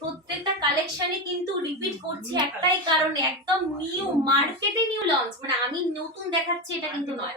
প্রত্যেকটা কালেকশনে কিন্তু রিপিট করছি একটাই কারণে, একদম নিউ মার্কেটে নিউ লঞ্চ, মানে আমি নতুন দেখাচ্ছি এটা কিন্তু নয়,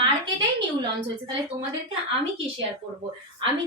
মার্কেটেই নিউ লঞ্চ হয়েছে। তাহলে তোমাদেরকে আমি কি শেয়ার করব, আমি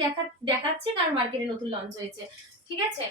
দেখাচ্ছি কারণ মার্কেটে নতুন লঞ্চ হয়েছে, ঠিক আছে।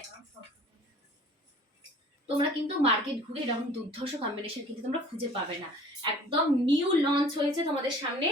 তোমরা কিন্তু মার্কেট ঘুরে এরকম দুর্ধর্ষ কম্বিনেশন কিন্তু তোমরা খুঁজে পাবে না, একদম নিউ লঞ্চ হয়েছে তোমাদের সামনে,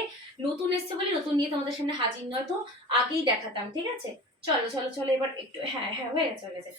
নতুন এসছে বলে নতুন নিয়ে তোমাদের সামনে হাজির, নয় তো আগেই দেখাতাম, ঠিক আছে। চলো চলো চলো এবার একটু, হ্যাঁ হ্যাঁ হয়ে গেছে হয়ে গেছে।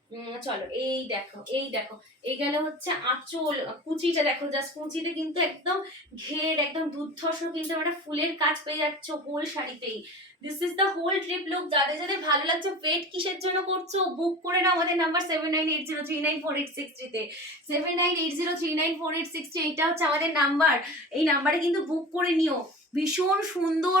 চলো এই দেখো এই দেখো, এই গেল হচ্ছে আঁচল, কুচিটা দেখো, জাস্ট কুচিতে কিন্তু একদম ঘের একদম দুর্ধর্ষ কিন্তু একটা ফুলের কাজ পেয়ে যাচ্ছ হোল শাড়িতেই। This is the whole trip look. যাদের যাদের ভালো লাগছে, ওয়েট কিসের জন্য করছো, বুক করে নাও আমাদের নাম্বার 7980394863 তে, 7980394863, এইটা হচ্ছে আমাদের নাম্বার। এই নাম্বারে কিন্তু বুক করে নিও। ভীষণ সুন্দর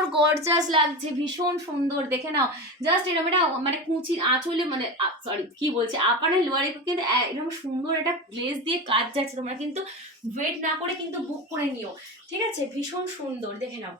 গর্জাস লাগছে, ভীষণ সুন্দর, দেখে নাও। জাস্ট এরকম একটা মানে কুচির আঁচলে, মানে সরি কি বলছে, আপারে লোয়ারে কিন্তু এরকম সুন্দর একটা গ্লেজ দিয়ে কাজ যাচ্ছে। তোমরা কিন্তু ওয়েট না করে কিন্তু বুক করে নিও, ঠিক আছে। ভীষণ সুন্দর, দেখে নাও।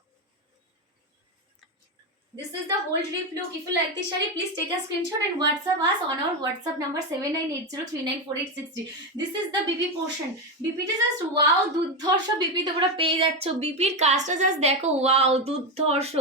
This is the whole trip look. If you like this saree, please take a screenshot and WhatsApp us on our WhatsApp number 7980394863. This is the BP portion. BP তে জাস্ট ওয়াও দুর্ধর্ষ বিপি তোমরা পেয়ে যাচ্ছ। বিপির কাজটা just দেখো, wow দুর্ধর্ষ।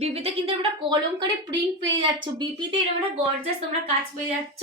বিপিতে কিন্তু তোমরা কলমকারী প্রিন্ট পেয়ে যাচ্ছ, বিপিতে এরকম একটা গর্জাস তোমরা কাজ পেয়ে যাচ্ছ।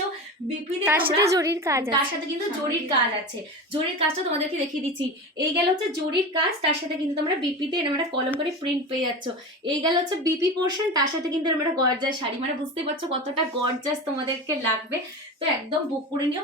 বিপিতে তার সাথে জরির কাজ আছে, তার সাথে কিন্তু জরির কাজ আছে। জরির কাজটা তোমাদেরকে দেখিয়ে দিচ্ছি। এই গেল হচ্ছে জরির কাজ, তার সাথে কিন্তু তোমরা বিপিতে এরকম একটা কলমকারী প্রিন্ট পেয়ে যাচ্ছ। এই গেল হচ্ছে বিপি পোর্শন, তার সাথে কিন্তু এরকম একটা গর্জাস শাড়ি, মানে বুঝতেই পারছো কতটা গর্জাস তোমাদেরকে লাগবে। তো একদম বুক করে নিও।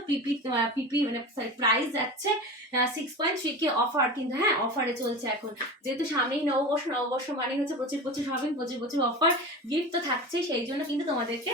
পিপি মানে প্রাইস যাচ্ছে 6.3K অফার, কিন্তু হ্যাঁ অফারে চলছে এখন, যেহেতু সামনেই নববর্ষ, নববর্ষ মানে হচ্ছে প্রচুর প্রচুর শপিং, প্রচুর প্রচুর অফার, গিফট তো থাকছে, সেই জন্য কিন্তু তোমাদেরকে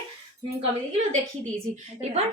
কমিটিগুলো দেখিয়ে দিয়েছি। এবার